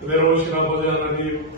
그대로우신 아버지 하나님,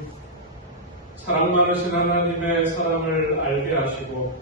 사랑 많으신 하나님의 사랑을 알게 하시고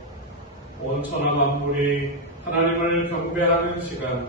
온 천하 만물이 하나님을 경배하는 시간,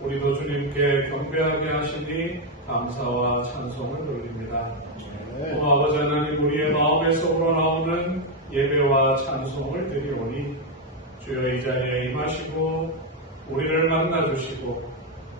우리도 주님께 경배하게 하시니 감사와 찬송을 돌립니다. 오 아버지 하나님, 우리의 마음에서 우러나오는 예배와 찬송을 드리오니 주여 이 자리에 임하시고 우리를 만나주시고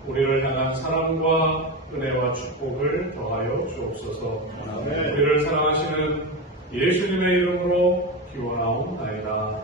우리를 향한 사랑과 은혜와 축복을 더하여 주옵소서. 우리를 사랑하시는 예수님의 이름으로 기원하옵나이다.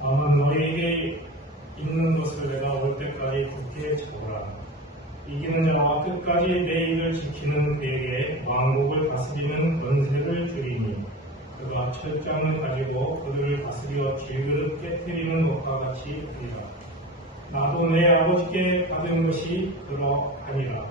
다만 너희에게 있는 것을 내가 올 때까지 굳게 잡으라. 이기는 자와 끝까지 내 일을 지키는 그에게 왕국을 다스리는 권세를 주리니 그가 철장을 가지고 그들을 다스려 질그릇 깨뜨리는 것과 같이 하리라. 나도 내 아버지께 받은 것이 그러하니라.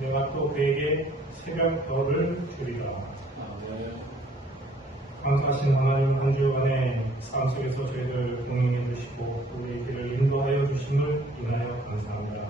내가 또 그에게 새벽 별을 주리라. 감사하신 하나님, 한 주간의 삶 속에서 저희들 동행해 주시고 우리의 길을 인도하여 주심을 인하여 감사합니다.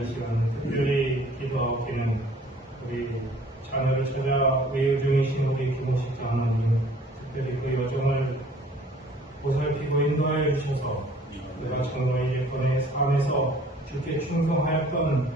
이 시간 특별히 기도하기는 우리 자녀를 찾아 외유 중이신 우리 김호식 하나님, 특별히 그 여정을 보살피고 인도하여 주셔서 그가 정말 예컨의 삶에서 주께 충성하였던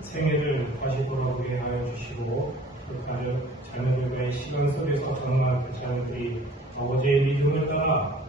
생애를 다시 돌아보게 하여 주시고 그 가족 자녀들과의 시간 속에서 정말 그 자녀들이 아버지의 믿음을 따라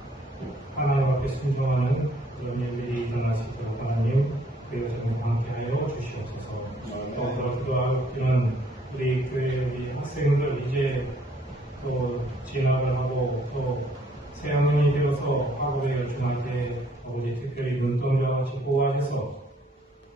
하나님 앞에 순종하는 그런 일들이 일어날 수 있도록 하나님 그 여정을 함께하여 주시옵소서. 또 기도하기는 우리 교회 우리 학생들 이제 또 진학을 하고 또 새학년이 되어서 학업에 열중할 때 아버지 특별히 눈동자같이 보호하셔서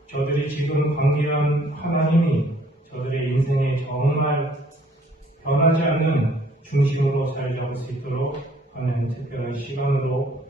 저들이 지금 관계한 하나님이 저들의 인생에 정말 변하지 않는 중심으로 자리 잡을 수 있도록 하는 특별한 시간으로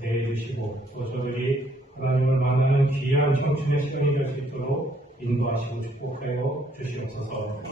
대해주시고 또 저들이 하나님을 만나는 귀한 청춘의 시간이 될 수 있도록 인도하시고 축복하여 주시옵소서.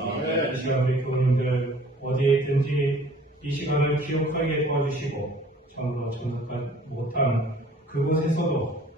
이 시간 우리 교우님들 어디에 있든지 이 시간을 기억하게 도와주시고 참으로 전도하지 못한 그곳에서도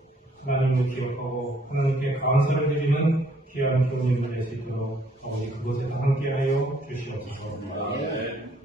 하나님을 기억하고 하나님께 감사를 드리는 귀한 교우님들 될 수 있도록 아버지 그곳에서 함께하여 주시옵소서.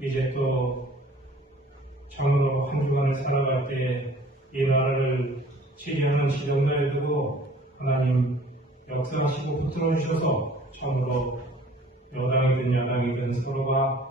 이제 또 참으로 한 주간을 살아갈 때 이 나라를 치리하는 시정자에 두고 하나님 역사하시고 붙들어 주셔서 참으로 여당이든 야당이든 서로가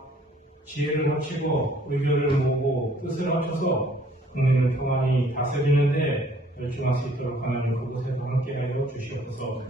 지혜를 합치고 의견을 모으고 뜻을 합쳐서 국민을 평안히 다스리는데 열중할 수 있도록 하나님 그곳에서 함께하여 주시옵소서.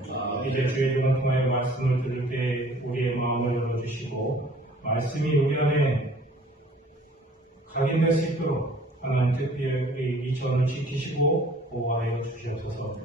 이제 주의 종을 통하여 말씀을 들을 때 우리의 마음을 열어주시고 말씀이 우리 안에 각인될 수 있도록 하나님 특별히 이 전을 지키시고 보호하여 주시옵소서.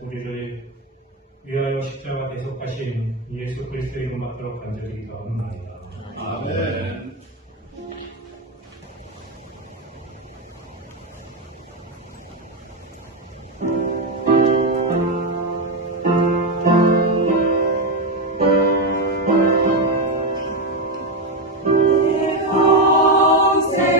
우리를 위하여 십자가 대속하신 예수 그리스도의 이름 받들어 간절히 기도합니다. 아멘.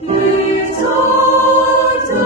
늘 전전함과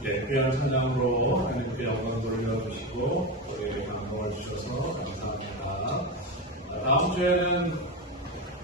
귀한 찬양으로 하나님께 영광 돌려주시고 우리에게 감동을 주셔서 감사합니다. 다음 주에는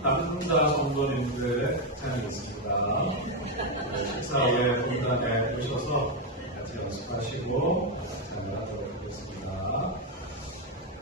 남자 성도님들의 찬양이 있습니다. 식사 후에 본단에 오셔서 같이 연습하시고 찬양을 하도록 하겠습니다.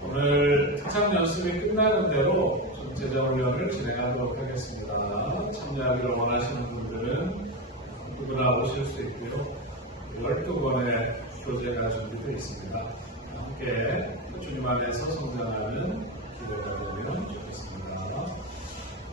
오늘 특강 연습이 끝나는 대로 전체자 훈련을 진행하도록 하겠습니다. 참여하기를 원하시는 분들은 누구나 오실 수 있고요. 12권의 교재가 준비되어 있습니다. 함께 주님 안에서 성장하는 기회가 되면 좋겠습니다.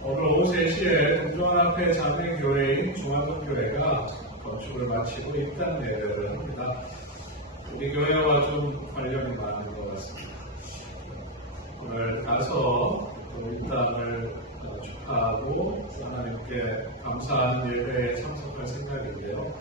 오늘 오후 3시에 동조원 앞에 자매교회인 중앙동교회가 건축을 마치고 입단 예배를 합니다. 우리 교회와 좀 관련이 많은 것 같습니다. 오늘 가서 입단을 축하하고 하나님께 감사하는 예배에 참석할 생각인데요.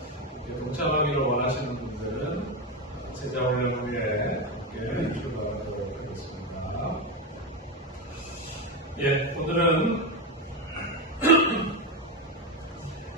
동참하기를 원하시는 분들은 제자훈련 후에 함께 출발하도록 하겠습니다. 오늘은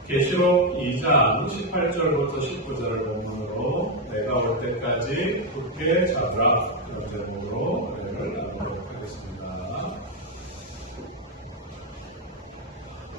계시록 2장 18절부터 19절을 본문으로 내가 올 때까지 굳게 잡으라 이런 제목으로 은혜를 나누도록 하겠습니다.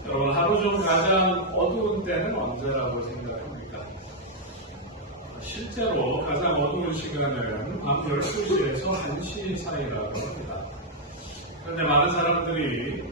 여러분, 하루 중 가장 어두운 때는 언제라고 생각합니까? 실제로 가장 어두운 시간은 밤 12시에서 1시 사이라고 합니다. 그런데 많은 사람들이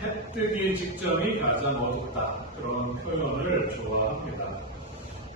해 뜨기 직전이 가장 어둡다 그런 표현을 좋아합니다.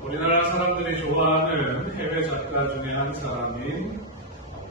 우리나라 사람들이 좋아하는 해외 작가 중에 한 사람인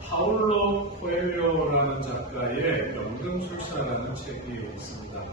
파울로 코엘료라는 작가의 연금술사라는 책이 있습니다.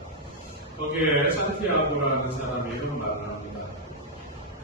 거기에 산티아고라는 사람이 이런 말을 합니다.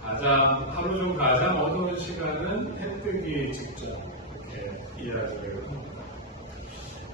하루 중 가장 어두운 시간은 해 뜨기 직전, 이렇게 이야기를 합니다.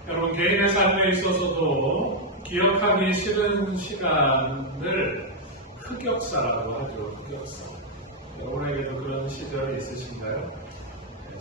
여러분, 개인의 삶에 있어서도 기억하기 싫은 시간을 흑역사라고 하죠. 흑역사. 여러분에게도 그런 시절이 있으신가요?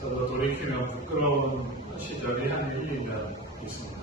저도 돌이키면 부끄러운 시절이 한 1, 2년 있습니다.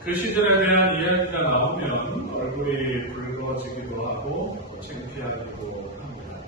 그 시절에 대한 이야기가 나오면 얼굴이 붉어지기도 하고 창피하기도 합니다.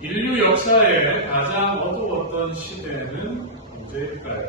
인류 역사에 가장 어두웠던 시대는 언제일까요?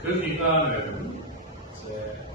그 기간은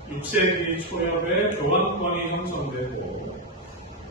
6세기 초엽에 교황권이 형성되고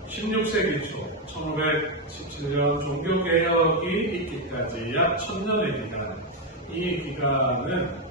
16세기 초 1517년 종교개혁이 있기까지 약 1000년의 기간, 이 기간은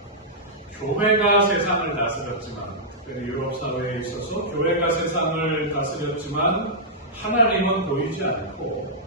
교회가 세상을 다스렸지만, 특별히 유럽 사회에 있어서 교회가 세상을 다스렸지만 하나님은 보이지 않고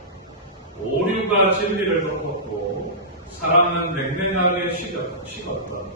오류가 진리를 덮었고 사람은 냉랭하게 식었던,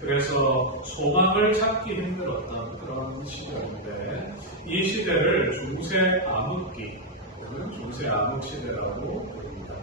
그래서 소망을 찾기 힘들었던 그런 시절인데, 이 시대를 중세 암흑기 또는 중세 암흑 시대라고 부릅니다.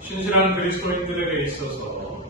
신실한 그리스도인들에게 있어서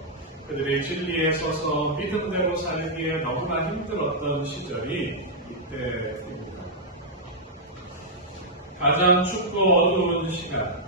그들이 진리에 서서 믿음대로 살기에 너무나 힘들었던 시절이 이때입니다. 가장 춥고 어두운 시간,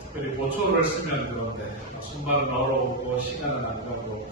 특별히 보초를 쓰면 그런데 손발은 얼어오고 시간은 안 가고,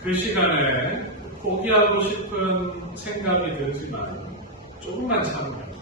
그 시간에 포기하고 싶은 생각이 들지만 조금만 참으면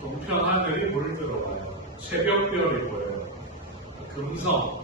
동편 하늘이 물들어와요. 새벽별이 보여요. 금성,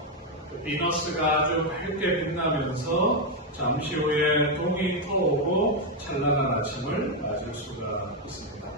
비너스가 아주 밝게 빛나면서 잠시 후에 동이 터오고 찬란한 아침을 맞을 수가 있습니다.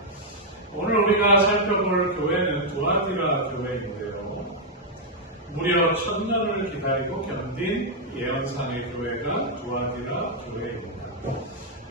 오늘 우리가 살펴볼 교회는 두아디라 교회인데요. 무려 1000년을 기다리고 견딘 예언상의 교회가 두아디라 교회입니다.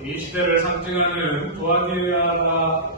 이 시대를 상징하는 두아디라,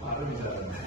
발음이 잘안돼요.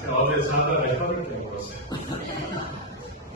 제가 어제 자다가 혀를 깨물었어요.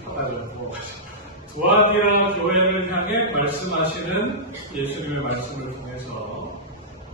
혀가 좀 부어가지고. 두아디라 교회를 향해 말씀하시는 예수님의 말씀을 통해서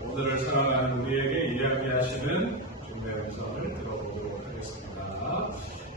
오늘을 사랑하는 우리에게 이야기하시는 주님의 음성을 들어보도록 하겠습니다.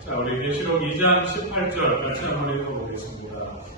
자, 우리 계시록 2장 18절 같이 한번 읽어보겠습니다.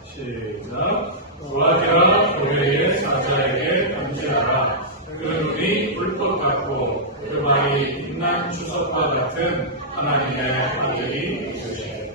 시작. 두아디라 교회의 사자에게 편지하라. 그 눈이 불꽃 같고 그 말이 빛난 주석과 같은 하나님의 아들이 있으시오.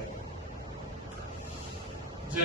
이제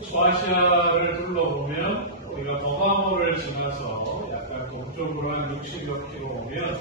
소아시아를 둘러보면 우리가 버가모를 지나서 약간 동쪽으로 한 60여 킬로 오면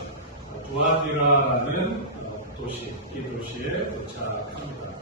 두아디라라는 도시, 이 도시에 도착합니다.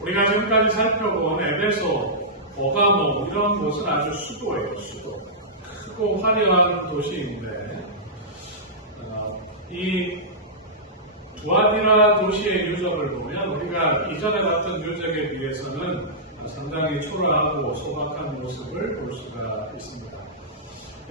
우리가 지금까지 살펴본 에베소, 버가모 이런 곳은 아주 수도예요. 수도. 크고 화려한 도시인데 이 두아디라 도시의 유적을 보면 우리가 이전에 봤던 유적에 비해서는 상당히 초라하고 소박한 모습을 볼 수가 있습니다.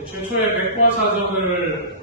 최초의 백과사전을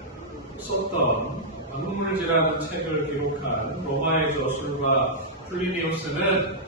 썼던 방문물지라는 책을 기록한 로마의 저술가 플리니우스는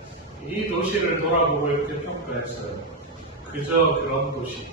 이 도시를 돌아보고 이렇게 평가했어요. 그저 그런 도시.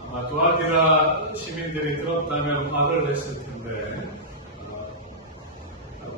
아마 두아디라 시민들이 들었다면 화를 냈을 텐데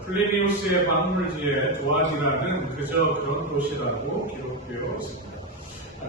플리니우스의 방물지에 두아디라는 그저 그런 도시라고 기록되어 있습니다.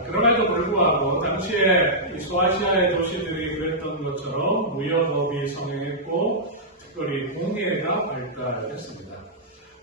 그럼에도 불구하고 당시에 이 소아시아의 도시들이 그랬던 것처럼 무역업이 성행했고 특별히 공예가 발달했습니다.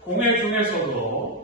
공예 중에서도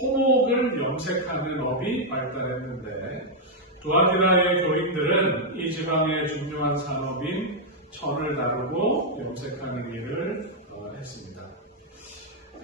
포목을 염색하는 업이 발달했는데 두아디라의 교인들은 이 지방의 중요한 산업인 천을 다루고 염색하는 일을 했습니다.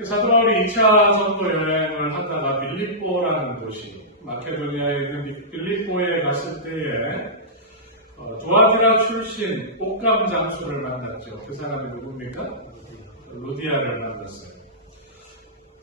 사도 바울이 2차 전도 여행을 하다가 빌립보라는 도시, 마케도니아에 있는 빌립보에 갔을 때에 두아디라 출신 옷감 장수를 만났죠. 그 사람이 누굽니까? 루디아를 만났어요.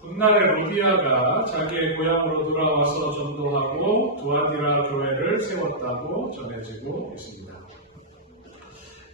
훗날에 루디아가 자기의 고향으로 돌아와서 전도하고 두아디라 교회를 세웠다고 전해지고 있습니다.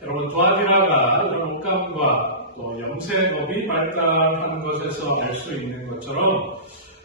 여러분, 두아디라가 이런 옷감과 또 염색업이 발달한 것에서 알 수 있는 것처럼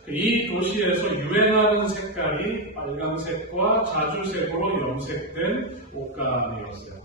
이 도시에서 유행하는 색깔이 빨간색과 자주색으로 염색된 옷감이었어요.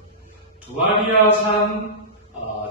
두아리아산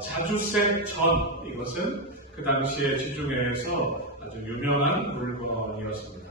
자주색 전, 이것은 그 당시에 지중해에서 아주 유명한 물건이었습니다.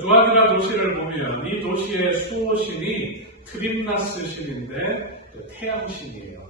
두아디라 도시를 보면 이 도시의 수호신이 트림나스 신인데 태양신이에요.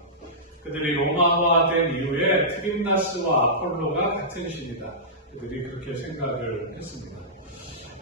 그들이 로마화된 이후에 트림나스와 아폴로가 같은 신이다. 그들이 그렇게 생각을 했습니다.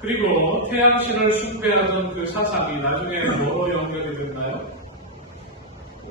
그리고 태양신을 숭배하던 그 사상이 나중에 뭐로 연결이 됐나요?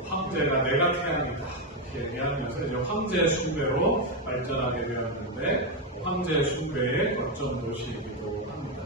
황제가 내가 태양이다. 이렇게 얘기하면서 이제 황제 숭배로 발전하게 되었는데 황제 숭배의 거점 도시이기도 합니다.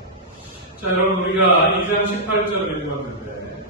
자, 여러분, 우리가 2장 18절을 읽었는데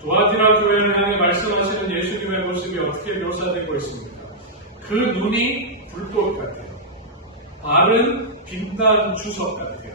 두아디라 교회를 향해 말씀하시는 예수님의 모습이 어떻게 묘사되고 있습니까? 그 눈이 불꽃 같아요. 발은 빛난 주석 같아요.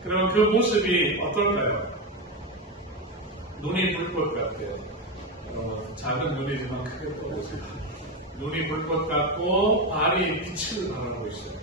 그럼 그 모습이 어떨까요? 눈이 불꽃 같아요. 작은 눈이지만 크게 떠보세요. 눈이 불꽃 같고 발이 빛을 발하고 있어요.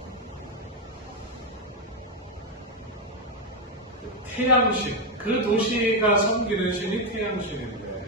태양신, 그 도시가 섬기는 신이 태양신인데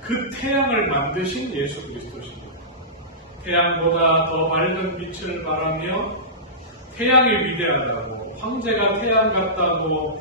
그 태양을 만드신 예수 그리스도십니다. 태양보다 더 밝은 빛을 발하며 태양이 위대하다고, 황제가 태양 같다고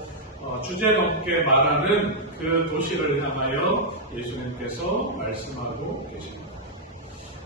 주제넘게 말하는 그 도시를 향하여 예수님께서 말씀하고 계십니다.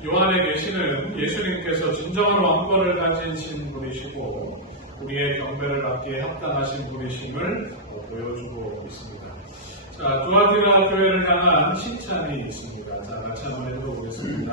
요한의 계시는 예수님께서 진정한 왕권을 가진 신분이시고 우리의 경배를 받기에 합당하신 분이심을 보여주고 있습니다. 자, 두아디라 교회를 향한 칭찬이 있습니다. 자, 같이 한번 읽어보겠습니다.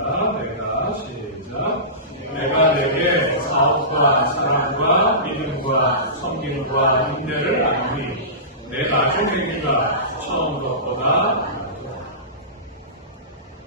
시작. 내가 내게 사업과 사랑과 믿음과 섬김과 인내를 아노니 내 나중 행위가 처음 것보다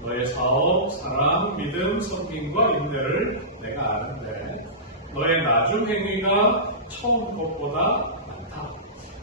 너의 사업, 사랑, 믿음, 섬김과 인내를 내가 아는데 너의 나중 행위가 처음 것보다 많다.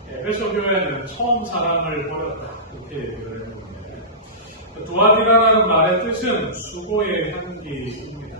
에베소 교회는 처음 사랑을 버렸다. 이렇게 얘기를 했는데 두아디라라는 말의 뜻은 수고의 향기입니다.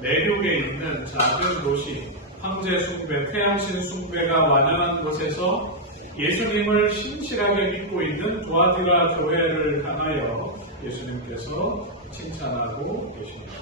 내륙에 있는 작은 도시, 황제 숭배, 태양신 숭배가 완연한 곳에서 예수님을 신실하게 믿고 있는 두아디라 교회를 향하여 예수님께서 칭찬하고 계십니다.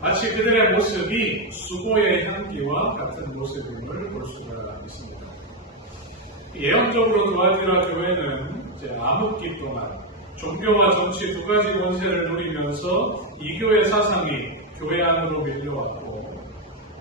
마치 그들의 모습이 수고의 향기와 같은 모습임을 볼 수가 있습니다. 예언적으로 두아디라 교회는 이제 암흑기 동안 종교와 정치 두 가지 권세를 누리면서 이교의 사상이 교회 안으로 밀려왔고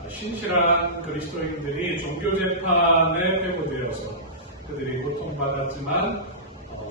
신실한 그리스도인들이 종교재판에 회부되어서 그들이 고통받았지만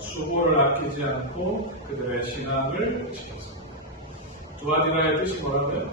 수고를 아끼지 않고 그들의 신앙을 지켰습니다. 두아디라의 뜻이 뭐라고요?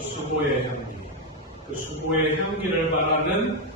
수고의 향기. 그 수고의 향기를 말하는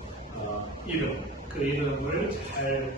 이름, 그 이름을 잘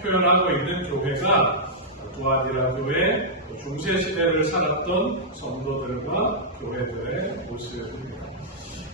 표현하고 있는 교회가 두아디라 교회, 중세시대를 살았던 성도들과 교회들의 모습입니다.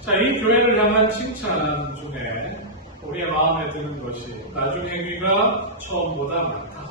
자, 이 교회를 향한 칭찬 중에 우리의 마음에 드는 것이 나중 행위가 처음보다 많다.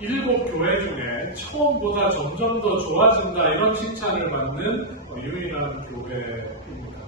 7 교회 중에 처음보다 점점 더 좋아진다 이런 칭찬을 받는 유일한 교회입니다.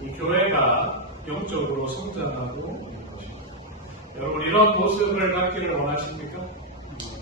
이 교회가 영적으로 성장하고 있는 것입니다. 여러분 이런 모습을 갖기를 원하십니까?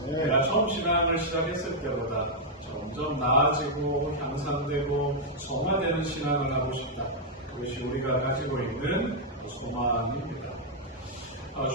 내가 처음 신앙을 시작했을 때보다 점점 나아지고 향상되고 성화되는 신앙을 하고 싶다. 그것이 우리가 가지고 있는 소망입니다.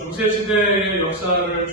중세시대의 역사를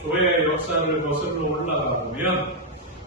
교회의 역사를 거슬러 올라가 보면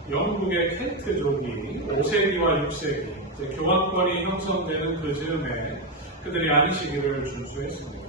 영국의 켈트족이 5세기와 6세기 교황권이 형성되는 그 즈음에 그들이 안식일을 준수했습니다.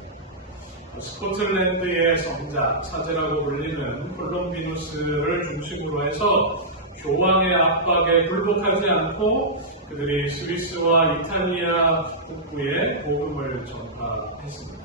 스코틀랜드의 성자, 사제라고 불리는 콜럼비누스를 중심으로 해서 교황의 압박에 굴복하지 않고 그들이 스위스와 이탈리아 북부에 복음을 전파했습니다.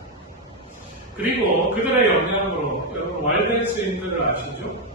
그리고 그들의 영향으로 여러분 왈덴스인들을 아시죠?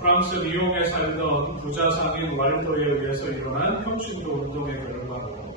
프랑스 리옹에 살던 부자 상인 왈도에 의해서 일어난 평신도 운동의 결과로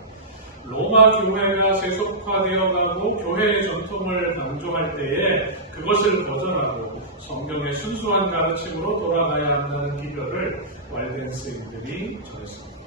로마 교회가 세속화되어 가고 교회의 전통을 강조할 때에 그것을 거절하고 성경의 순수한 가르침으로 돌아가야 한다는 기별을 왈덴스인들이 전했습니다.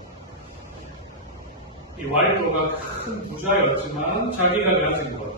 이 왈도가 큰 부자였지만 자기가 가진 것,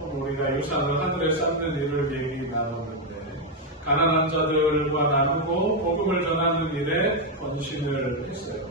우리가 유산을 하늘에 쌓는 일을 얘기 나눴는데 가난한 자들과 나누고 복음을 전하는 일에 헌신을 했어요.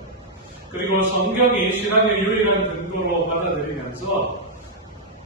그리고 성경이 신앙의 유일한 근거로 받아들이면서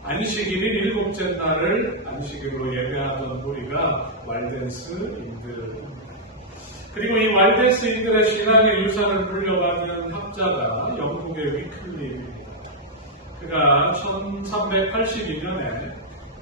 안식일인 7째 날을 안식일로 예배하던 우리가 왈덴스인들입니다. 그리고 이 왈덴스인들의 신앙의 유산을 물려받은 학자가 영국의 위클리입니다. 그가 1382년에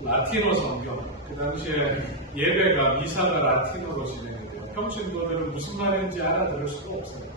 라틴어 성경, 그 당시에 예배가 미사가 라틴어로 진행이 돼요. 평신도들은 무슨 말인지 알아들을 수가 없어요.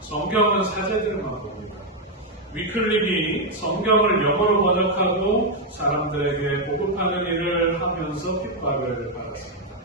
성경은 사제들만 봅니다. 위클릭이 성경을 영어로 번역하고 사람들에게 보급하는 일을 하면서 핍박을 받았습니다.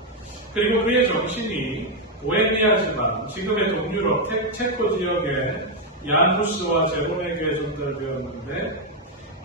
그리고 그의 정신이 보헤미아지만 지금의 동유럽 체코 지역의 얀 후스와 제본에게 전달되었는데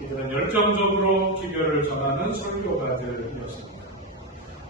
이들은 열정적으로 기별을 전하는 설교가들이었습니다.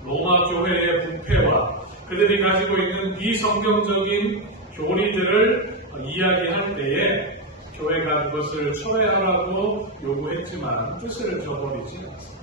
로마 교회의 부패와 그들이 가지고 있는 비성경적인 교리들을 이야기할 때에 교회가 그것을 초래하라고 요구했지만 뜻을 저버리지 않습니다.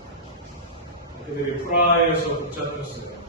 그들이 프라하에서 붙잡혔어요.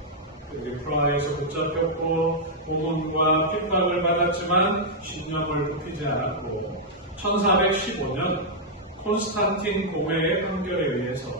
그들이 프라하에서 붙잡혔고 고문과 핍박을 받았지만 신념을 굽히지 않았고 1415년 콘스탄틴 공회의 판결에 의해서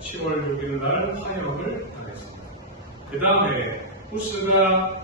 10월 6일 날 화형을 당했습니다. 그 다음에 후스가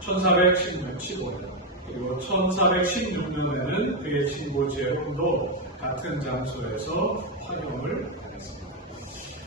1415년 그리고 1416년에는 그의 친구 제롬도 같은 장소에서 화형을 당했습니다.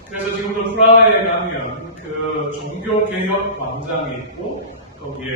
그래서 지금도 프라하에 가면 그 종교개혁 광장이 있고 거기에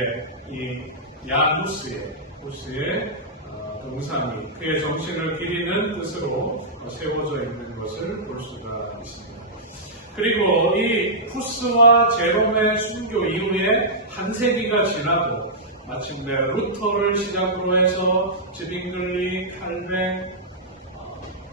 이 얀 후스의 동상이 그의 정신을 기리는 뜻으로 세워져 있는 것을 볼 수가 있습니다. 그리고 이 후스와 제롬의 순교 이후에 한 세기가 지나고 마침내 루터를 시작으로 해서 지빙글리, 칼뱅,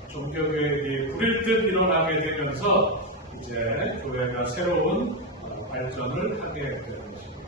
종교개혁이 불일 듯 일어나게 되면서 이제 교회가 새로운 발전을 하게 되는 것입니다.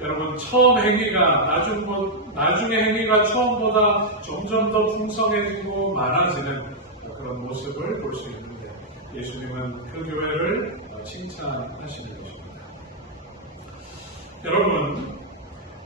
여러분 처음 행위가 나중의 행위가 처음보다 점점 더 풍성해지고 많아지는 그런 모습을 볼 수 있는데 예수님은 그 교회를 칭찬하시는 것입니다. 여러분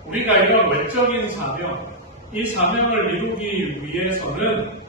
우리가 이런 외적인 사명, 이 사명을 이루기 위해서는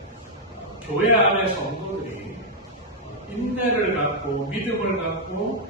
교회 안의 성도들이 인내를 갖고 믿음을 갖고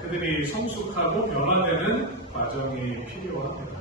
그들이 성숙하고 변화되는 과정이 필요합니다.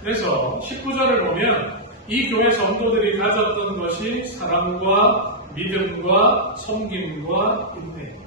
그래서 19절을 보면 이 교회 성도들이 가졌던 것이 사랑과 믿음과 섬김과 인내입니다.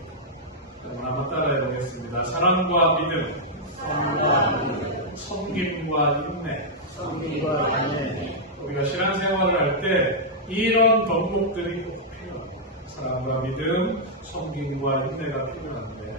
한번 따라해 보겠습니다. 사랑과 믿음, 섬김과 인내. 섬김과 인내. 성경과 인내. 우리가 신앙생활을 할 때 이런 덕목들이 꼭 필요합니다. 사랑과 믿음, 섬김과 인내가 필요한데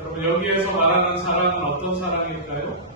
여러분 여기에서 말하는 사랑은 어떤 사랑일까요?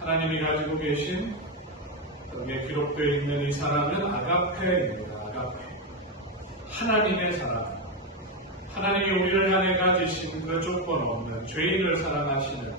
하나님이 가지고 계신 여기에 기록되어 있는 이 사랑은 아가페입니다. 아가페. 하나님의 사랑. 하나님이 우리를 향해 가지신 그 조건 없는 죄인을 사랑하시는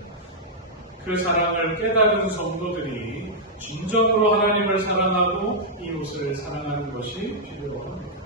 그 사랑을 깨달은 성도들이 진정으로 하나님을 사랑하고 이웃을 사랑하는 것이 필요합니다.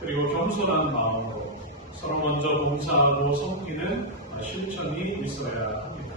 그리고 겸손한 마음으로 서로 먼저 봉사하고 섬기는 실천이 있어야 합니다.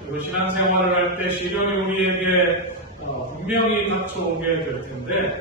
그리고 신앙생활을 할 때 시련이 우리에게 분명히 닥쳐오게 될 텐데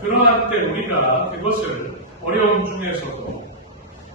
그러한 때 우리가 그것을 어려움 중에서도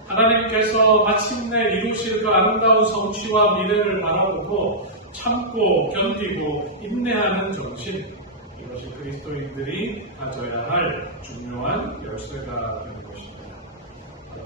하나님께서 마침내 이루실 그 아름다운 성취와 미래를 바라보고 참고 견디고 인내하는 정신, 이것이 그리스도인들이 가져야 할 중요한 열쇠가 되는 것입니다.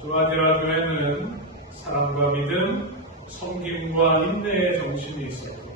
두아디라 교회는 사랑과 믿음, 섬김과 인내의 정신이 있었고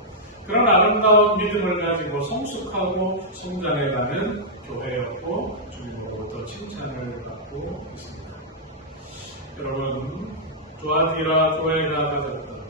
그런 아름다운 믿음을 가지고 성숙하고 성장해가는 교회였고 주님으로부터 칭찬을 받고 있습니다. 여러분, 두아디라 교회가 가졌던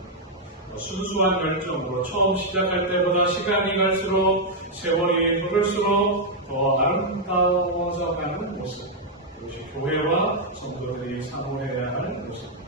순수한 열정으로 처음 시작할 때보다 시간이 갈수록 세월이 흐를수록 더 아름다워져 가는 모습, 이것이 교회와 성도들이 사모해야 할 모습입니다.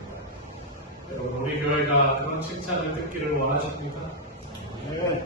여러분, 우리 교회가 그런 칭찬을 듣기를 원하십니까? 네.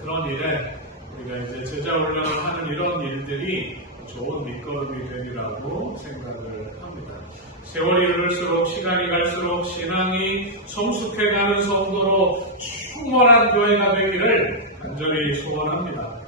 그런 일에 우리가 이제 제자 훈련을 하는 이런 일들이 좋은 밑거름이 되리라고 생각을 합니다. 세월이 흐를수록 시간이 갈수록 신앙이 성숙해가는 성도로 충만한 교회가 되기를 간절히 소원합니다.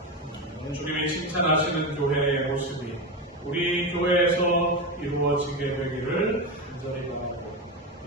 주님이 칭찬하시는 교회의 모습이 우리 교회에서 이루어지게 되기를 간절히 바라고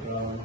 이런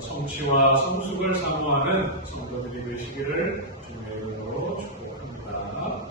성취와 성숙을 사모하는 성도들이 되시기를 주님의 이름으로 축복합니다.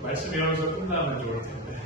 말씀이 여기서 끝나면 좋을 텐데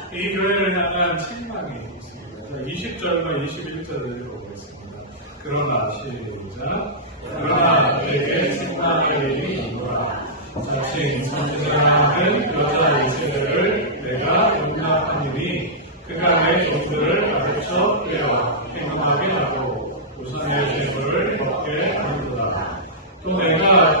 이 교회를 향한 책망이 있습니다. 20절과 21절을 읽어보겠습니다. 그러나 시작. 그러나 너에게 책망할 일이 있노라. 자칭 선지자라는 여자 이세벨을 내가 용납하니니 그가 내 종들을 가르쳐 빼어 행함하게 하고 우상의 제물을 먹게 하는도다. 또 내가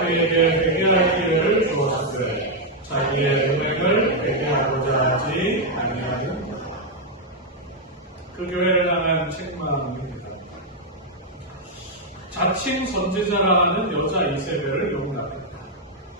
그에게 회개할 기회를 주었으되 자기의 은행을 회개하고자 하지 아니하는 그 교회를 향한 책망입니다. 자칭 선지자라는 여자 이세벨을 용납했다.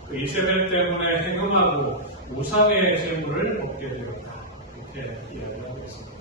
그 이세벨 때문에 행음하고 우상의 제물을 먹게 되었다. 이렇게 이야기하고 있습니다.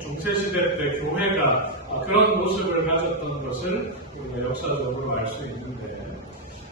중세시대 때 교회가 그런 모습을 가졌던 것을 우리가 역사적으로 알 수 있는데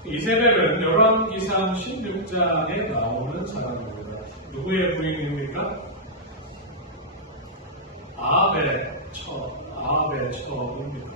이세벨은 열왕기상 16장에 나오는 사람입니다. 누구의 부인입니까? 아합의 처입니다.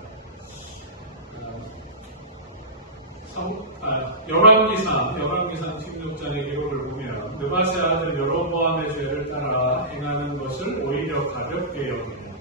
열왕기상 16장의 기록을 보면 느바세 아들 여로보암의 죄를 따라 행하는 것을 오히려 가볍게 여기고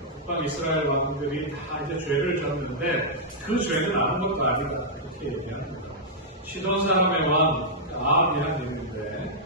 북방 이스라엘 왕들이 다 이제 죄를 졌는데 그 죄는 아무것도 아니다 이렇게 얘기합니다. 시돈 사람의 왕 아합이라는 이름인데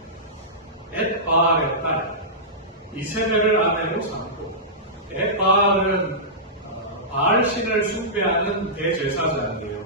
엣바알의 딸 이세벨을 아내로 삼고 엣바알은 바알신을 숭배하는 대제사장이에요.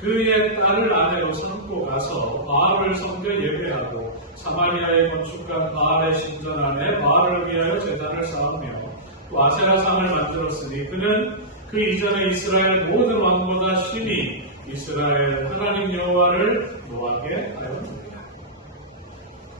그의 딸을 아내로 삼고 가서 바알을 섬겨 예배하고 사마리아에 건축한 바알의 신전 안에 바알을 위하여 제단을 쌓으며 또 아세라상을 만들었으니 그는 그 이전에 이스라엘 모든 왕보다 심히 이스라엘 하나님 여호와를 노하게 하였습니다.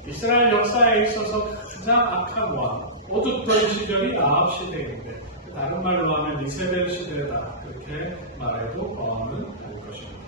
이스라엘 역사에 있어서 가장 악한 왕, 어둡던 시절이 아합 시대인데 다른 말로 하면 이세벨 시대다 이렇게 말해도 과언은 아닐 것입니다.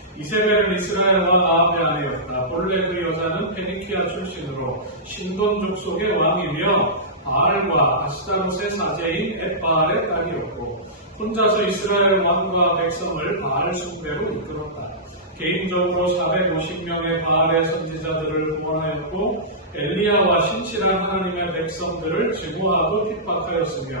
이세벨은 이스라엘 왕 아합의 아내였다. 본래 그 여자는 페니키아 출신으로 신돈 족속의 왕이며 바알과 아스타롯의 사제인 엣바알의 딸이었고 혼자서 이스라엘 왕과 백성을 바알 숭배로 이끌었다. 개인적으로 450명의 바알의 선지자들을 구원하였고 엘리야와 신실한 하나님의 백성들을 증오하고 핍박하였으며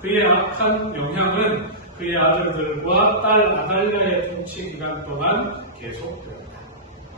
그의 악한 영향은 그의 아들들과 딸 아달랴의 통치 기간 동안 계속되었다.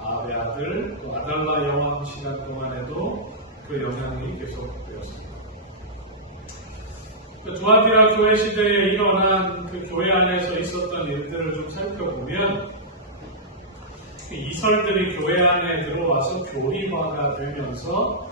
아합의 아들 또 아달랴 여왕 시간 동안에도 그 영향이 계속되었습니다. 두아디라 교회 시대에 일어난 그 교회 안에서 있었던 일들을 좀 살펴보면 이설들이 교회 안에 들어와서 교리화가 되면서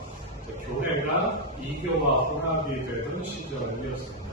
교회가 이교와 혼합이 되던 시절이었습니다.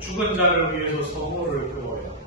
죽은 자를 위해서 성호를 그어요.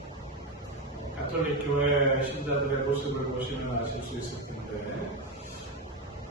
가톨릭 교회 신자들의 모습을 보시면 아실 수 있을 텐데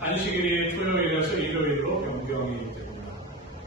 안식일이 토요일에서 일요일로 변경이 됩니다.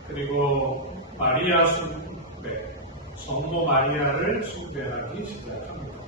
그리고 마리아 숭배, 성모 마리아를 숭배하기 시작합니다.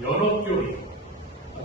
연옥교리,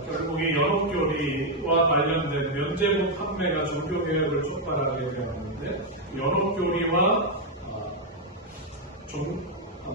결국 이 연옥교리와 관련된 면제부 판매가 종교개혁을 촉발하게 되었는데 연옥교리와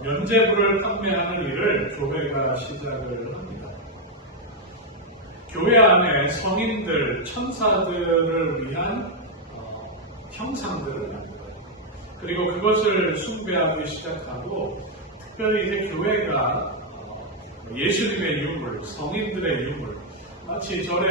면제부를 판매하는 일을 교회가 시작을 합니다. 교회 안에 성인들, 천사들을 위한 형상들을 만들어요. 그리고 그것을 숭배하기 시작하고 특별히 이제 교회가 예수님의 유물, 성인들의 유물, 마치 절에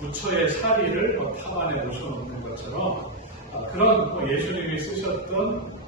부처의 사리를 탑 안에 모셔놓는 것처럼 그런 예수님이 쓰셨던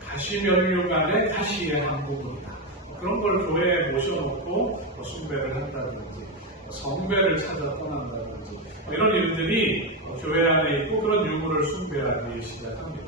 가시면류관의 가시의 한 부분이다. 그런 걸 교회에 모셔놓고 숭배를 한다든지 성배를 찾아 떠난다든지 이런 일들이 교회 안에 있고 그런 유물을 숭배하기 시작합니다.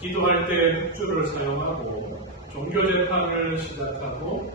기도할 때 묵주를 사용하고 종교재판을 시작하고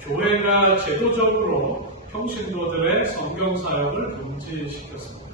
교회가 제도적으로 평신도들의 성경사역을 금지시켰습니다.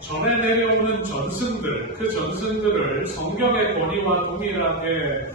전에 내려오는 전승들, 그 전승들을 성경의 권위와 동일하게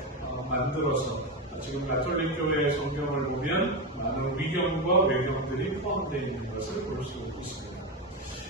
만들어서 지금 가톨릭 교회의 성경을 보면 많은 위경과 외경들이 포함되어 있는 것을 볼 수 있습니다.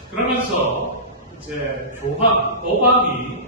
그러면서 이제 법왕이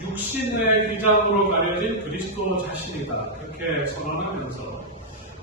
육신의 기장으로 가려진 그리스도 자신이다 그렇게 선언하면서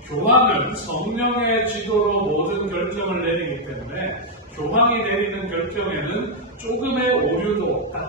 교황은 성령의 지도로 모든 결정을 내리기 때문에 교황이 내리는 결정에는 조금의 오류도 없다.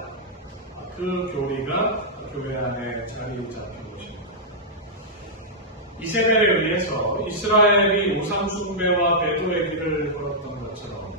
그 교리가 교회 안에 자리 잡힌 것입니다. 이세벨에 의해서 이스라엘이 우상 숭배와 배도의 길을 걸었던 것처럼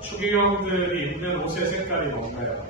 추기경들이 입는 옷의 색깔이 뭔가요?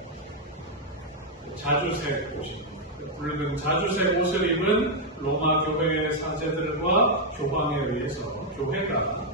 자주색 옷입니다. 붉은 자주색 옷을 입은 로마 교회의 사제들과 교황에 의해서 교회가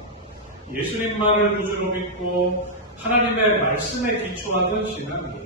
예수님만을 구주로 믿고 하나님의 말씀에 기초하던 신앙이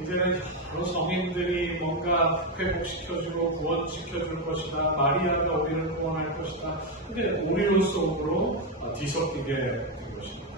이제는 여러 성인들이 뭔가 회복시켜주고 구원시켜줄 것이다. 마리아가 우리를 구원할 것이다. 근데 오류 속으로 뒤섞이게 된 것입니다.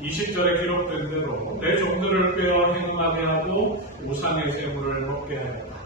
20절에 기록된 대로 내 종들을 빼어 행음하게 하고 우상의 재물을 먹게 하였다.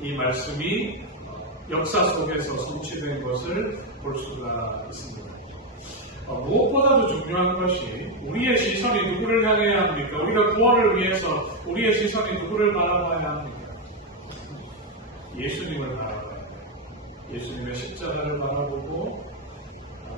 이 말씀이 역사 속에서 성취된 것을 볼 수가 있습니다. 무엇보다도 중요한 것이 우리의 시선이 누구를 향해야 합니까? 우리가 구원을 위해서 우리의 시선이 누구를 바라봐야 합니까? 예수님을 바라봐야 합니다. 예수님의 십자가를 바라보고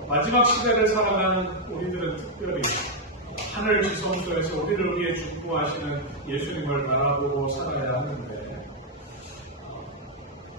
마지막 시대를 살아가는 우리들은 특별히 하늘 지성소에서 우리를 위해 중보하시는 예수님을 바라보고 살아야 하는데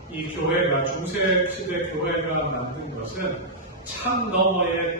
이 교회가 중세시대 교회가 만든 것은 참 너머에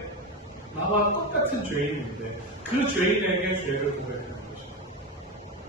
나와 똑같은 죄인인데 그 죄인에게 죄를 고백하는 것입니다.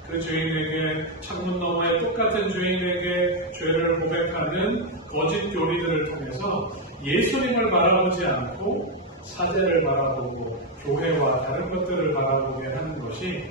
그 죄인에게 창문 너머에 똑같은 죄인에게 죄를 고백하는 거짓 교리들을 통해서 예수님을 바라보지 않고 사제를 바라보고 교회와 다른 것들을 바라보게 하는 것이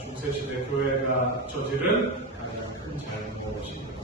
중세시대 교회가 저지른 가장 큰 잘못입니다.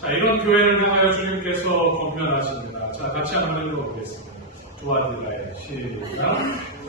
자, 이런 교회를 향하여 주님께서 권면하십니다. 자, 같이 한번 읽어보겠습니다. 두아디라에 시작.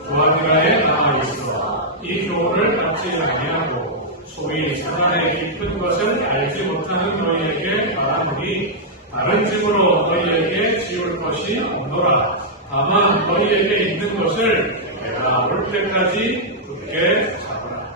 두아디라에 남아있어 이 교훈을 받지 아니하고 소위 사단의 깊은 것을 알지 못하는 너희에게 말하노니 다른 집으로 너희에게 지울 것이 없노라. 다만 너희에게 있는 것을 내가 올 때까지 굳게 잡으라.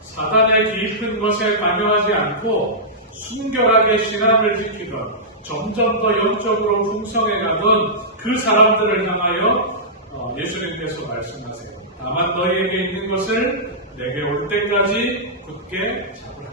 사단의 깊은 것에 관여하지 않고 순결하게 신앙을 지키던 점점 더 영적으로 풍성해가던 그 사람들을 향하여 예수님께서 말씀하세요. 다만 너희에게 있는 것을 내게 올 때까지 굳게 잡으라.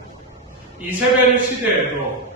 이세벨 시대에도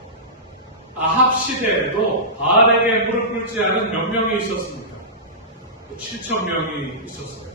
아합 시대에도 바알에게 무릎 꿇지 않은 몇 명이 있었습니까? 7,000명이 있었어요.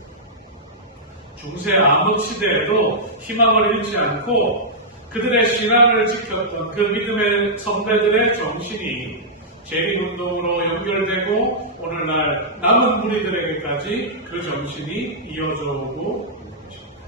중세 암흑 시대에도 희망을 잃지 않고 그들의 신앙을 지켰던 그 믿음의 선배들의 정신이 재림운동으로 연결되고 오늘날 남은 무리들에게까지 그 정신이 이어져 오고 있는 것입니다.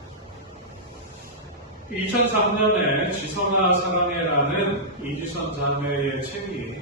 2003년에 지선아 사랑해라는 이지선 자매의 책이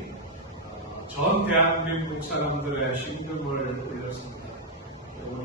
전 대한민국 사람들의 심금을 울렸습니다.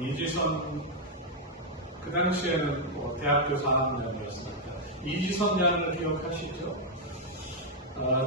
이지선 그 당시에는 대학교 4학년이었습니다. 이지선 양을 기억하시죠?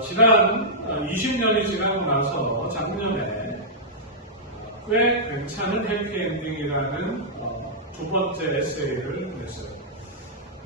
지난 20년이 지나고 나서 작년에 꽤 괜찮은 해피엔딩이라는 두 번째 에세이를 냈어요.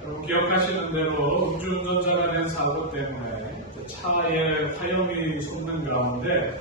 여러분 기억하시는 대로 음주운전자가 낸 사고 때문에 차에 화염이 솟는 가운데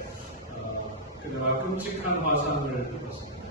그녀가 끔찍한 화상을 입었습니다.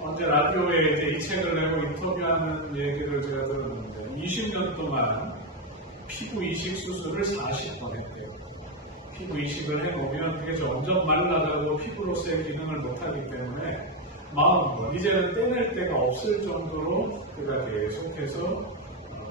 언제 라디오에 이제 이 책을 내고 인터뷰하는 얘기를 제가 들었는데 20년 동안 피부 이식 수술을 40번 했대요. 피부 이식을 해놓으면 그게 점점 말라가고 피부로서의 기능을 못하기 때문에 마음껏 이제는 떼낼 데가 없을 정도로 그가 계속해서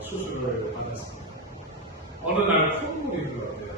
수술을 받았습니다. 어느 날 콧물이 흘렀대요.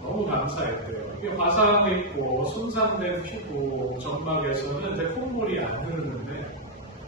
너무 감사했대요. 이게 화상이 있고 손상된 피부 점막에서는 이제 콧물이 안 흐르는데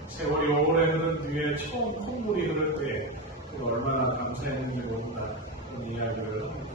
세월이 오래 흐른 뒤에 처음 콧물이 흐를 때 그가 얼마나 감사했는지 모른다 그런 이야기를 합니다.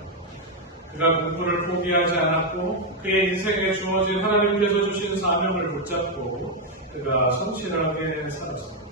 그가 공부를 포기하지 않았고 그의 인생에 주어진 하나님께서 주신 사명을 붙잡고 그가 성실하게 살았습니다.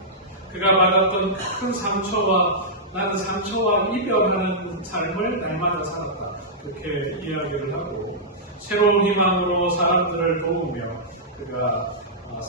그가 받았던 큰 상처와 나는 상처와 이별하는 삶을 날마다 살았다. 그렇게 이야기를 하고 새로운 희망으로 사람들을 도우며 그가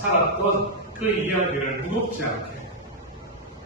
살았던 그 이야기를 무겁지 않게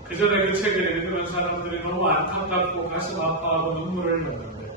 그 전에 그 책을 읽으면 사람들이 너무 안타깝고 가슴 아파하고 눈물을 흘렸는데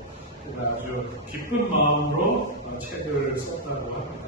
그가 아주 기쁜 마음으로 책을 썼다고 합니다.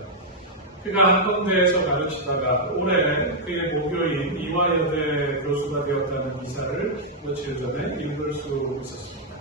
그가 한 군데에서 가르치다가 올해 그의 모교인 이화여대 교수가 되었다는 기사를 며칠 전에 읽을 수 있었습니다.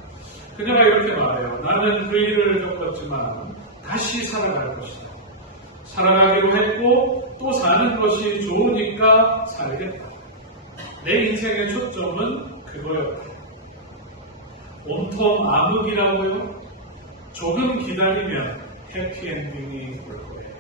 그녀가 이렇게 말해요. 나는 그 일을 겪었지만 다시 살아갈 것이다. 살아가기로 했고 또 사는 것이 좋으니까 살겠다. 내 인생의 초점은 그거였다. 온통 암흑이라고요? 조금 기다리면 해피엔딩이 올 거예요.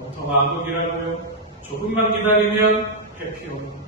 온통 암흑이라고요? 조금만 기다리면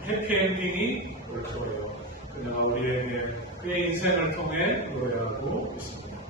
해피엔딩이 올 거예요. 그녀가 우리에게 그의 인생을 통해 노래하고 있습니다.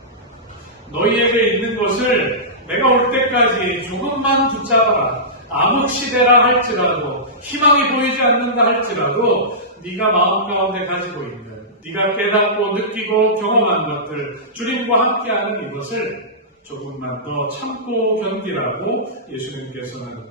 너희에게 있는 것을 내가 올 때까지 조금만 붙잡아라. 암흑시대라 할지라도 희망이 보이지 않는다 할지라도 네가 마음 가운데 가지고 있는 네가 깨닫고 느끼고 경험한 것들 주님과 함께하는 이것을 조금만 더 참고 견디라고 예수님께서는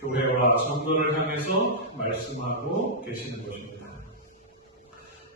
교회와 성도를 향해서 말씀하고 계시는 것입니다.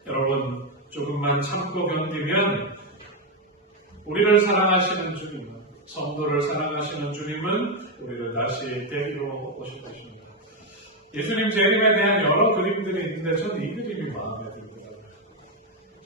여러분 조금만 참고 견디면 우리를 사랑하시는 주님, 성도를 사랑하시는 주님은 우리를 다시 데리러 오실 것입니다. 예수님 재림에 대한 여러 그림들이 있는데 저는 이 그림이 마음에 들더라고요.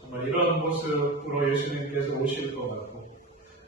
정말 이런 모습으로 예수님께서 오실 것 같고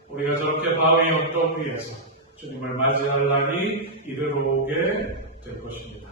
우리가 저렇게 바위 언덕 위에서 주님을 맞이할 날이 이르러오게 될 것입니다.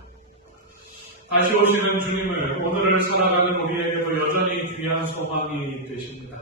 다시 오시는 주님을 오늘을 살아가는 우리에게도 여전히 귀한 소망이 되십니다.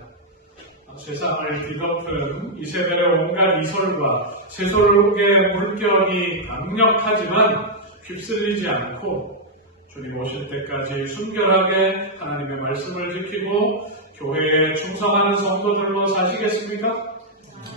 세상을 뒤덮은 이세벨의 온갖 이설과 세속의 물결이 강력하지만 휩쓸리지 않고 주님 오실 때까지 순결하게 하나님의 말씀을 지키고 교회에 충성하는 성도들로 사시겠습니까?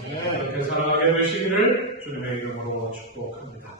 네, 그렇게 살아가게 되시기를 주님의 이름으로 축복합니다.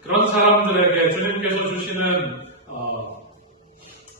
그런 사람들에게 주님께서 주시는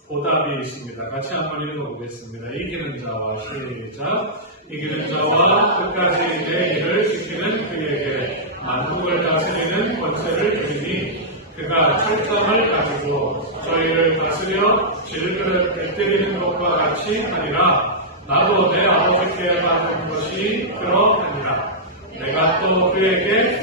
보답이 있습니다. 같이 한번 읽어보겠습니다. 이기는 자와 시작. 이기는 자와 끝까지 내 일을 지키는 그에게 만국을 다스리는 권세를 주리니 그가 철장을 가지고 저희를 다스려 질그릇 깨뜨리는 것과 같이 하리라. 나도 내 아버지께 받은 것이 그러하니라. 내가 또 그에게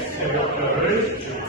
새벽별을 주리라.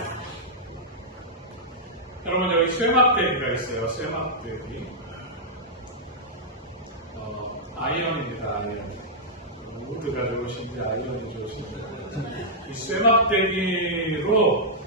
여러분 여기 쇠막대기가 있어요. 쇠막대기. 아이언입니다. 아이언. 우드가 좋으신지 아이언이 좋으신지. 이 쇠막대기로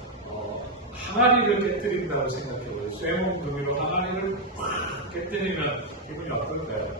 항아리를 깨뜨린다고 생각해요. 쇠몽둥이로 항아리를 팍 깨뜨리면 기분이 어떨까요?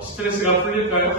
스트레스가 풀릴까요?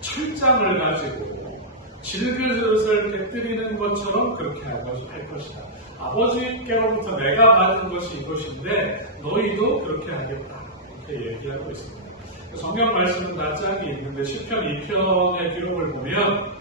철장을 가지고 질그릇을 깨뜨리는 것처럼 그렇게 할 것이다. 아버지께로부터 내가 받은 것이 이것인데 너희도 그렇게 하겠다. 이렇게 얘기하고 있습니다. 성경 말씀은 다 짝이 있는데 시편 2편의 기록을 보면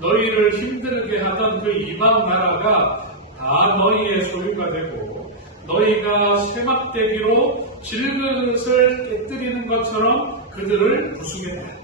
너희를 힘들게 하던 그 이방 나라가 다 너희의 소유가 되고 너희가 쇠막대기로 질그릇을 깨뜨리는 것처럼 그들을 부수겠다.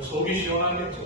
속이 시원하겠죠.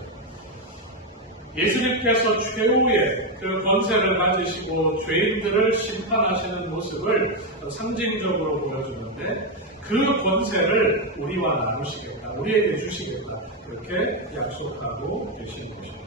예수님께서 최후의 그 권세를 가지시고 죄인들을 심판하시는 모습을 상징적으로 보여주는데 그 권세를 우리와 나누시겠다, 우리에게 주시겠다 이렇게 약속하고 계시는 것입니다.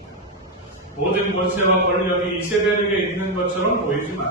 모든 권세와 권력이 이세벨에게 있는 것처럼 보이지만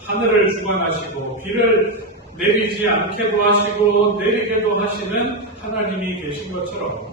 하늘을 주관하시고 비를 내리지 않게도 하시고 내리게도 하시는 하나님이 계신 것처럼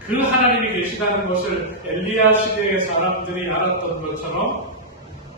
그 하나님이 계시다는 것을 엘리야 시대의 사람들이 알았던 것처럼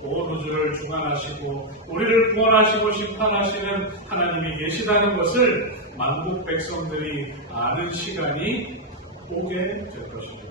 온 우주를 주관하시고 우리를 구원하시고 심판하시는 하나님이 계시다는 것을 만국 백성들이 아는 시간이 오게 될 것입니다.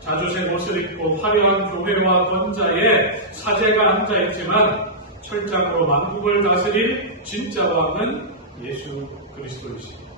자주색 옷을 입고 화려한 교회와 권자에 사제가 앉아있지만 철장으로 만국을 다스릴 진짜 왕은 예수 그리스도이십니다.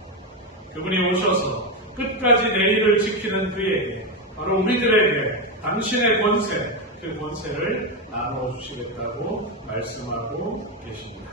그분이 오셔서 끝까지 내 일을 지키는 그에게 바로 우리들에게 당신의 권세, 그 권세를 나누어 주시겠다고 말씀하고 계십니다.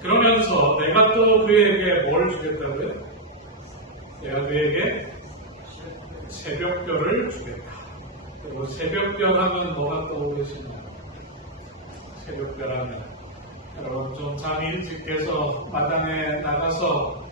그러면서 내가 또 그에게 뭘 주겠다고요? 내가 그에게 새벽별을 주겠다. 그리고 새벽별 하면 뭐가 떠오르시나요? 새벽별 하면 여러분 좀 잠이 일찍 깨서 마당에 나가서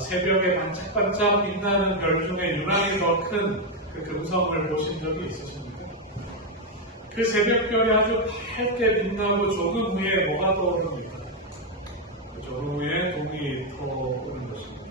새벽에 반짝반짝 빛나는 별 중에 유난히 더 큰 그 금성을 보신 적이 있으십니까? 그 새벽별이 아주 밝게 빛나고 조금 위에 뭐가 떠오릅니까? 그 조금 위에 동이 떠오르는 것입니다.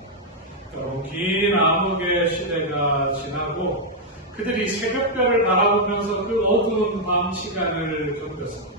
여러분 긴 암흑의 시대가 지나고 그들이 새벽별을 바라보면서 그 어두운 밤 시간을 견뎠습니다.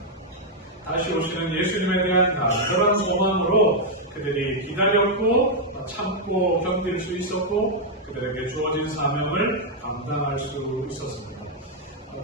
다시 오시는 예수님에 대한 간절한 소망으로 그들이 기다렸고 참고 견딜 수 있었고 그들에게 주어진 사명을 감당할 수 있었습니다.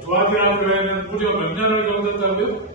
두아디라 교회는 무려 몇 년을 견뎠다고요?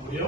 무려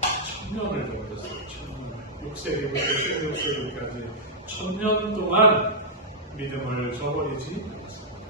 1000년을 견뎠어요. 1000년. 6세기부터 16세기까지 1000년 동안 믿음을 저버리지 않았습니다.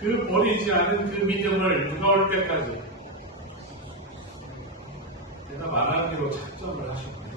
그 버리지 않은 그 믿음을 누가 올 때까지 내가 말하기로 작정을 하셨거든요.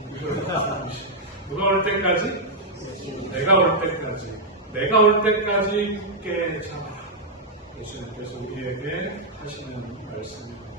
누가 올 때까지? 내가 올 때까지. 내가 올 때까지 굳게 잡아라. 예수님께서 우리에게 하시는 말씀입니다.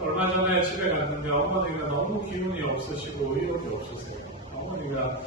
얼마 전에 집에 갔는데 어머니가 너무 기운이 없으시고 의욕이 없으세요. 어머니가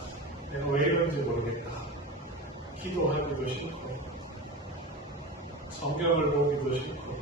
내가 왜 이런지 모르겠다. 기도하기도 싫고 성경을 보기도 싫고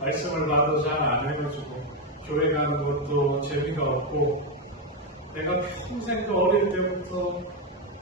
말씀을 봐도 잘 안 해가지고 교회 가는 것도 재미가 없고 내가 평생 그 어릴 때부터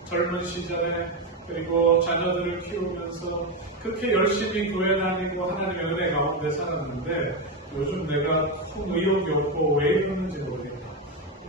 젊은 시절에 그리고 자녀들을 키우면서 그렇게 열심히 교회 다니고 하나님의 은혜 가운데 살았는데 요즘 내가 큰 의욕이 없고 왜 이러는지 모르겠다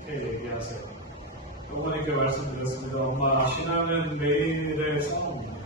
이렇게 얘기하세요. 어머니께 말씀드렸습니다. 엄마, 신앙은 매일의 싸움입니다.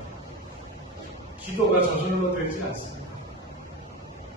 기도가 저절로 되지 않습니다.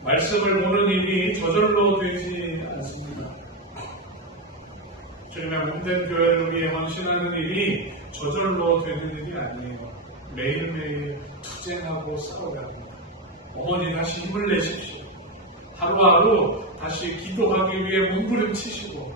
말씀을 보는 일이 저절로 되지 않습니다. 주님의 몸된 교회를 위해 헌신하는 일이 저절로 되는 일이 아니에요. 매일매일 투쟁하고 싸워야 합니다. 어머니 다시 힘을 내십시오. 하루하루 다시 기도하기 위해 몸부림치시고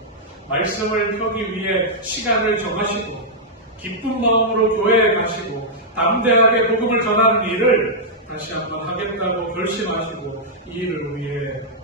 말씀을 펴기 위해 시간을 정하시고 기쁜 마음으로 교회에 가시고 담대하게 복음을 전하는 일을 다시 한번 하겠다고 결심하시고 이 일을 위해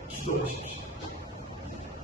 기도하십시오.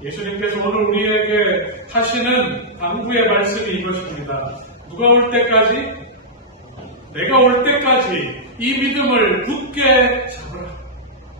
예수님께서 오늘 우리에게 하시는 당부의 말씀이 이것입니다. 누가 올 때까지? 내가 올 때까지 이 믿음을 굳게 잡으라.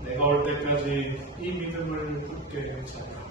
내가 올 때까지 이 믿음을 굳게 잡으라.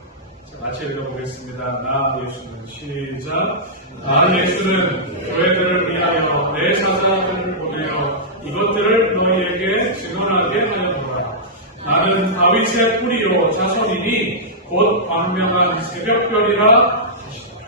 자, 같이 읽어보겠습니다. 나 예수는 시작. 나 예수는 교회들을 위하여 내 사자들을 보내어 이것들을 너희에게 증언하게 하였노라. 나는 다윗의 뿌리요 자손이니 곧 광명한 새벽별이라 하시더라.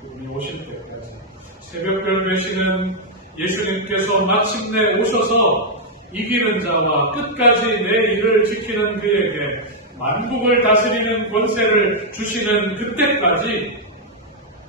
그분이 오실 때까지 새벽별 메시는 예수님께서 마침내 오셔서 이기는 자와 끝까지 내 일을 지키는 그에게 만국을 다스리는 권세를 주시는 그때까지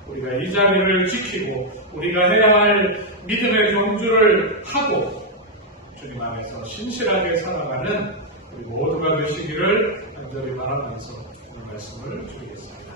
우리가 이 자리를 지키고 우리가 해야 할 믿음의 경주를 하고 주님 안에서 신실하게 살아가는 우리 모두가 되시기를 간절히 바라면서 오늘 말씀을 드리겠습니다.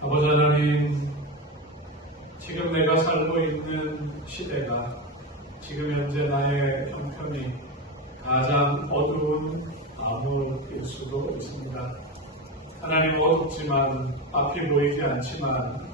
아버지 하나님, 지금 내가 살고 있는 시대가 지금 현재 나의 형편이 가장 어두운 암흑일 수도 있습니다. 하나님, 어둡지만 앞이 보이지 않지만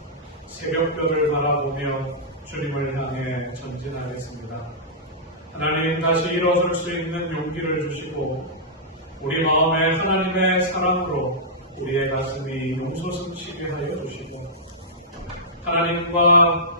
새벽별을 바라보며 주님을 향해 전진하겠습니다. 하나님, 다시 일어설 수 있는 용기를 주시고 우리 마음에 하나님의 사랑으로 우리의 가슴이 용솟음치게 하여 주시고 하나님과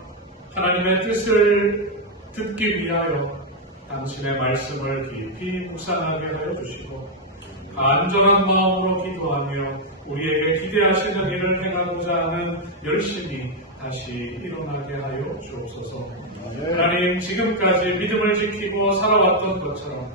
하나님의 뜻을 듣기 위하여 당신의 말씀을 깊이 묵상하게 하여 주시고 안전한 마음으로 기도하며 우리에게 기대하시는 일을 행하고자 하는 열심히 다시 일어나게 하여 주옵소서. 하나님, 지금까지 믿음을 지키고 살아왔던 것처럼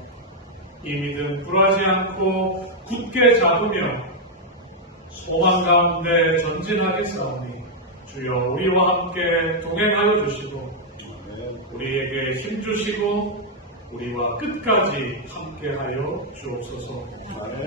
이 믿음 불하지 않고 굳게 잡으며 소망 가운데 전진하겠사오니 주여 우리와 함께 동행하여 주시고 우리에게 힘 주시고 우리와 끝까지 함께하여 주옵소서.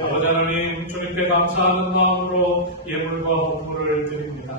아버지 하나님, 주님께 감사하는 마음으로 예물과 헌물을 드립니다.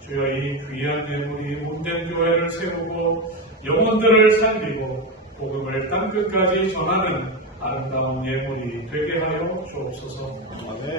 주여, 이 귀한 예물이 몸된 교회를 세우고 영혼들을 살리고 복음을 땅끝까지 전하는 아름다운 예물이 되게 하여 주옵소서.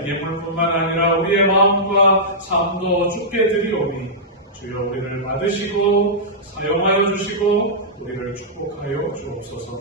예물뿐만 아니라 우리의 마음과 삶도 주께 드리오니 주여 우리를 받으시고 사용하여 주시고 우리를 축복하여 주옵소서.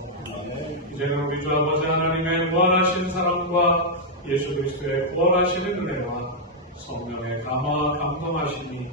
이제는 우리 주 아버지 하나님의 무한하신 사랑과 예수 그리스도의 구원하시는 은혜와 성령의 감화 감동하시니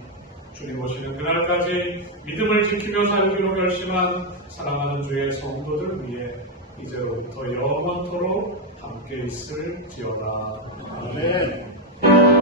주님 오시는 그날까지 믿음을 지키며 살기로 결심한 사랑하는 주의 성도들 위해 이제로부터 영원토록 함께 있을지어다. 아멘.